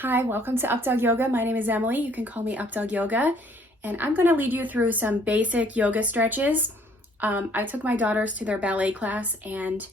Hi, welcome to Updawg-Yoga. My name is Emily. You can call me Updawg-Yoga. And I'm going to lead you through some basic yoga stretches. I took my daughters to their ballet class and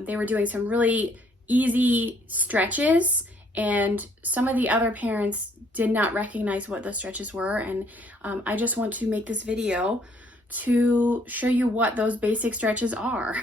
they were doing some really easy stretches, and some of the other parents did not recognize what those stretches were. And I just want to make this video to show you what those basic stretches are.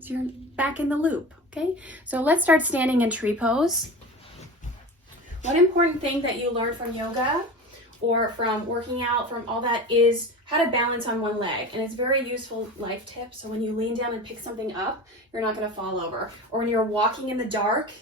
So you're back in the loop, okay? So let's start standing in tree pose. One important thing that you learn from yoga or from working out, from all that, is how to balance on one leg. And it's a very useful life tip. So when you lean down and pick something up, you're not going to fall over. Or when you're walking in the dark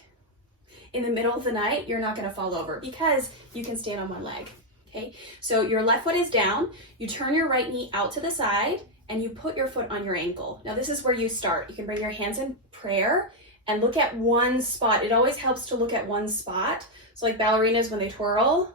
in the middle of the night, you're not going to fall over because you can stand on one leg. Okay, so your left foot is down, you turn your right knee out to the side, and you put your foot on your ankle. Now this is where you start. You can bring your hands in prayer and look at one spot. It always helps to look at one spot. So like ballerinas, when they twirl,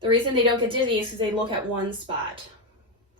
the reason they don't get dizzy is because they look at one spot.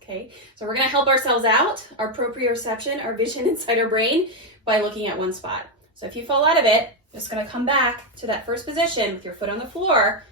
Okay, so we're gonna help ourselves out, our proprioception, our vision inside our brain, by looking at one spot. So if you fall out of it, just gonna come back to that first position with your foot on the floor,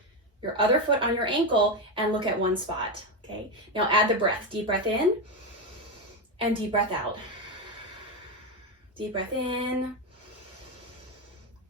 your other foot on your ankle, and look at one spot. Okay, now add the breath. Deep breath in and deep breath out. Deep breath in,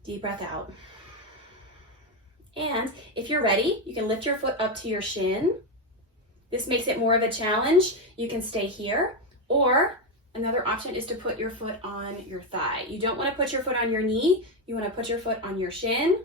deep breath out. And if you're ready, you can lift your foot up to your shin. This makes it more of a challenge. You can stay here, or another option is to put your foot on your thigh. You don't want to put your foot on your knee. You want to put your foot on your shin,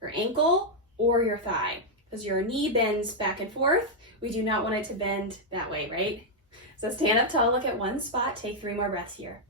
your ankle, or your thigh, because your knee bends back and forth. We do not want it to bend that way, right? So stand up tall, look at one spot, take 3 more breaths here.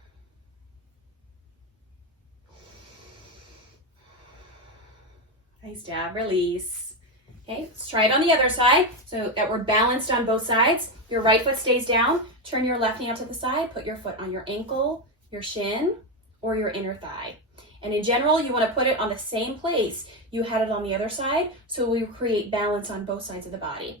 Nice job, release. Okay, let's try it on the other side so that we're balanced on both sides. Your right foot stays down, turn your left knee out to the side, put your foot on your ankle, your shin, or your inner thigh. And in general, you want to put it on the same place you had it on the other side, so we create balance on both sides of the body.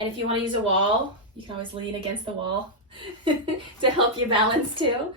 And if you want to use a wall, you can always lean against the wall to help you balance too.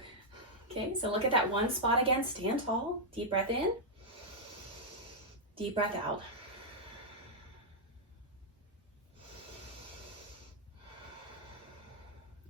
Okay, so look at that one spot again, stand tall, deep breath in. Deep breath out.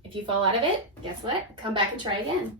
If you fall out of it, guess what? Come back and try again.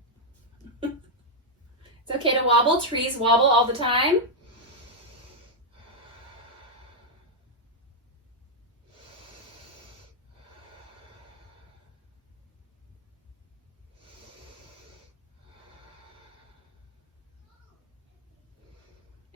It's okay to wobble. Trees wobble all the time.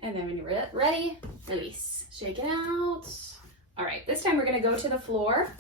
And then when you're ready, release. Shake it out. All right, this time we're gonna go to the floor.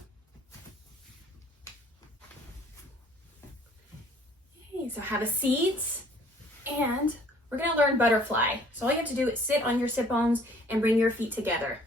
Okay, so have a seat, and we're gonna learn butterfly. So all you have to do is sit on your sit bones and bring your feet together.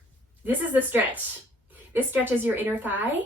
This is the stretch. This stretches your inner thigh.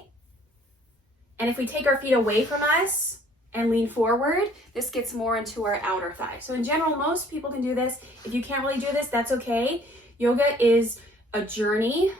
And if we take our feet away from us and lean forward, this gets more into our outer thigh. So in general, most people can do this. If you can't really do this, that's okay. Yoga is a journey,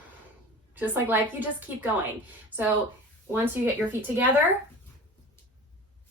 just like life. You just keep going. So once you get your feet together,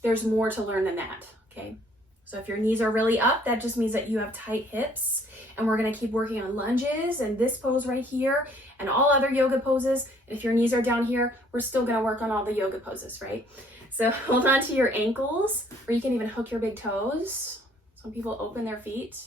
there's more to learn than that, okay? So if your knees are really up, that just means that you have tight hips, and we're gonna keep working on lunges and this pose right here and all other yoga poses. And if your knees are down here, we're still gonna work on all the yoga poses, right? So hold on to your ankles, or you can even hook your big toes. Some people open their feet.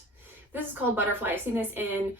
This is called butterfly. I've seen this in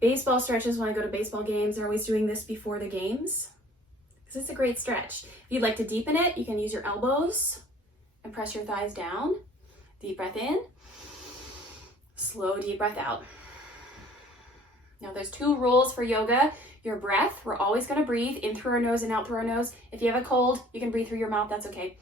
baseball stretches when I go to baseball games. They're always doing this before the games. This is a great stretch. If you'd like to deepen it, you can use your elbows and press your thighs down. Deep breath in, slow deep breath out. Now there's 2 rules for yoga. Your breath, we're always gonna breathe in through our nose and out through our nose. If you have a cold, you can breathe through your mouth, that's okay.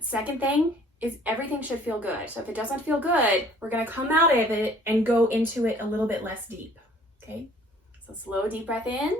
Second thing is everything should feel good. So if it doesn't feel good, we're gonna come out of it and go into it a little bit less deep, okay? So slow deep breath in,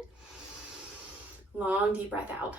long deep breath out.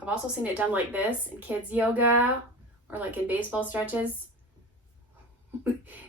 I've also seen it done like this in kids yoga or like in baseball stretches.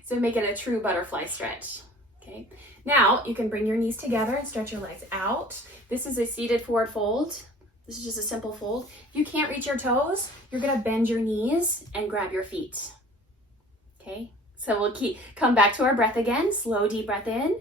So make it a true butterfly stretch, okay? Now you can bring your knees together and stretch your legs out. This is a seated forward fold. This is just a simple fold. If you can't reach your toes, you're gonna bend your knees and grab your feet. Okay, so we'll come back to our breath again. Slow, deep breath in.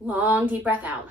Long, deep breath out.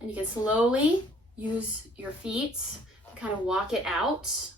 And you can slowly use your feet to kind of walk it out.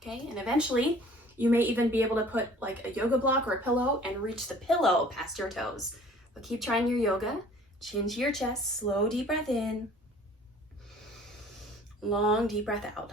Okay, and eventually you may even be able to put like a yoga block or a pillow and reach the pillow past your toes. But keep trying your yoga. Chin to your chest, slow, deep breath in. Long, deep breath out.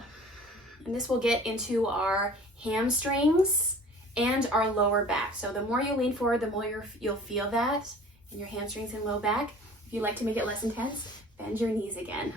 And this will get into our hamstrings and our lower back. So the more you lean forward, the more you'll feel that in your hamstrings and low back. If you'd like to make it less intense, bend your knees again.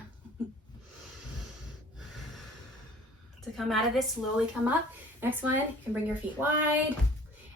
To come out of this, slowly come up. Next one, you can bring your feet wide.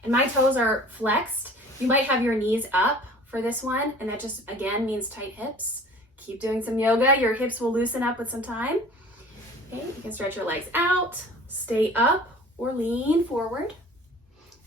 And my toes are flexed. You might have your knees up for this one, and that just, again, means tight hips. Keep doing some yoga. Your hips will loosen up with some time. Okay, you can stretch your legs out, stay up or lean forward.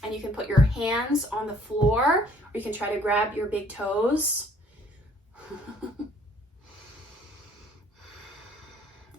And you can put your hands on the floor, or you can try to grab your big toes.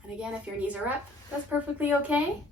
And again, if your knees are up, that's perfectly okay.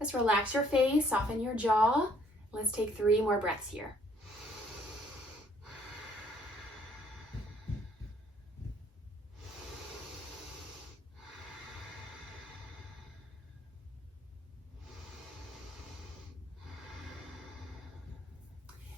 Just relax your face, soften your jaw. Let's take 3 more breaths here.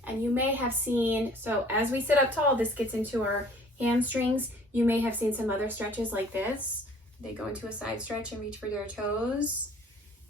And you may have seen, so as we sit up tall, this gets into our hamstrings. You may have seen some other stretches like this. They go into a side stretch and reach for their toes.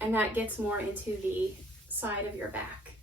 And that gets more into the side of your back.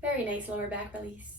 Very nice lower back release.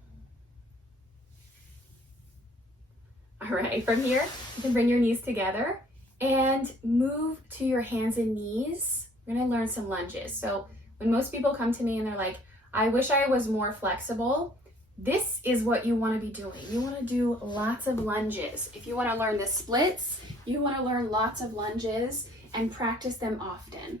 All right, from here, you can bring your knees together and move to your hands and knees. We're gonna learn some lunges. So when most people come to me and they're like, I wish I was more flexible, this is what you want to be doing. You want to do lots of lunges. If you want to learn the splits, you want to learn lots of lunges and practice them often.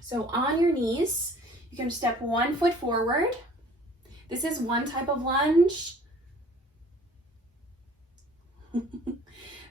So on your knees, you can step 1 foot forward. This is one type of lunge.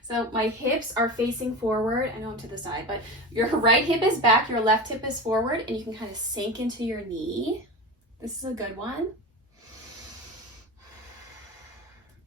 So my hips are facing forward. I know I'm to the side, but your right hip is back, your left hip is forward, and you can kind of sink into your knee. This is a good one.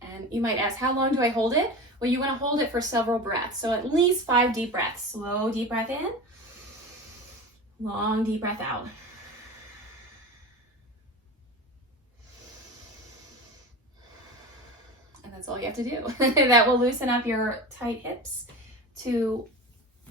And you might ask, how long do I hold it? Well, you want to hold it for several breaths. So at least 5 deep breaths. Slow, deep breath in. Long, deep breath out. And that's all you have to do. That will loosen up your tight hips. To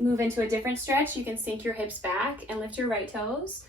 move into a different stretch, you can sink your hips back and lift your right toes.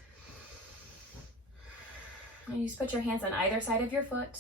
And you just put your hands on either side of your foot.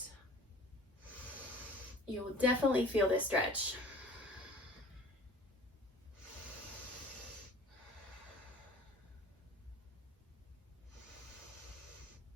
You will definitely feel this stretch.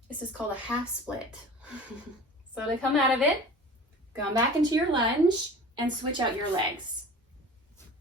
This is called a half split. So to come out of it, come back into your lunge and switch out your legs.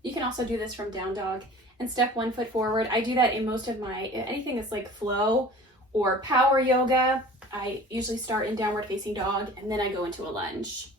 You can also do this from down dog and step 1 foot forward. I do that in most of my, anything that's like flow or power yoga. I usually start in downward facing dog and then I go into a lunge.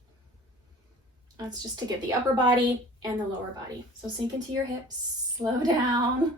That's just to get the upper body and the lower body. So sink into your hips, slow down,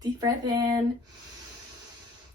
deep breath in,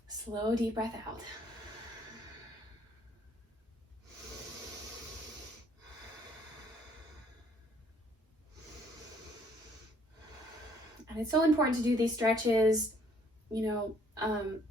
slow deep breath out. And it's so important to do these stretches,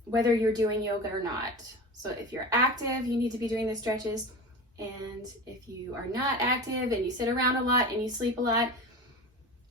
whether you're doing yoga or not. So if you're active, you need to be doing the stretches. And if you are not active and you sit around a lot and you sleep a lot,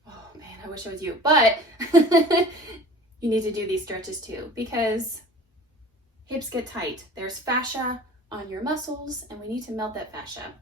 oh man, I wish I was you. But you need to do these stretches too, because hips get tight. There's fascia on your muscles and we need to melt that fascia.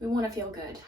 We want to feel good.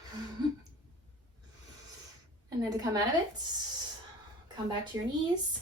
And then to come out of it, come back to your knees.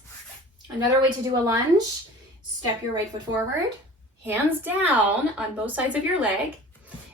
Another way to do a lunge, step your right foot forward, hands down on both sides of your leg,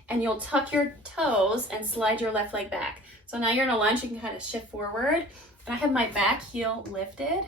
and you'll tuck your toes and slide your left leg back. So now you're in a lunge, you can kind of shift forward. And I have my back heel lifted.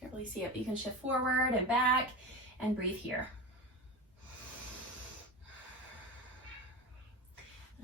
Can't really see it, but you can shift forward and back and breathe here.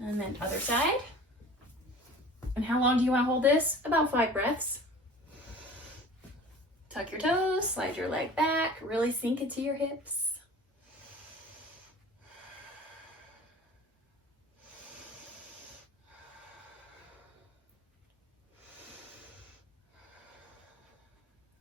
And then other side. And how long do you want to hold this? About 5 breaths. Tuck your toes, slide your leg back, really sink into your hips.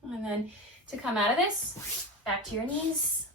And then to come out of this, back to your knees.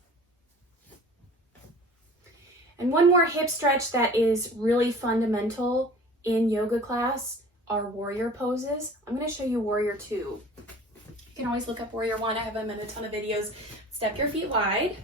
And one more hip stretch that is really fundamental in yoga class are warrior poses. I'm going to show you warrior 2. You can always look up warrior 1. I have them in a ton of videos. Step your feet wide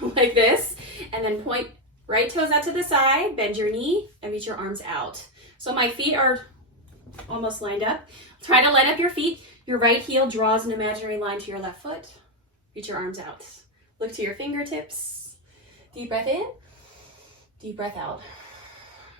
like this, and then point right toes out to the side, bend your knee, and reach your arms out. So my feet are almost lined up. Try to line up your feet. Your right heel draws an imaginary line to your left foot. Reach your arms out. Look to your fingertips. Deep breath in, deep breath out.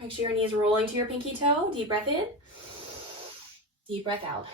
Make sure your knee is rolling to your pinky toe. Deep breath in, deep breath out.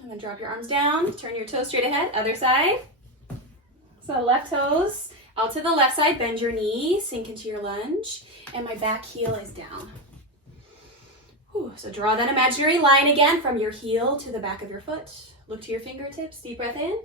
And then drop your arms down. Turn your toes straight ahead. Other side. So left toes out to the left side. Bend your knee. Sink into your lunge. And my back heel is down. Whew. So draw that imaginary line again from your heel to the back of your foot. Look to your fingertips. Deep breath in.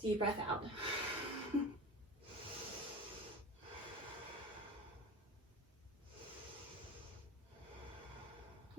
Deep breath out.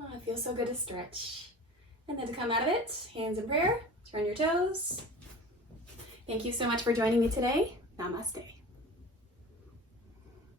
Oh, it feels so good to stretch. And then to come out of it, hands in prayer, turn your toes. Thank you so much for joining me today. Namaste.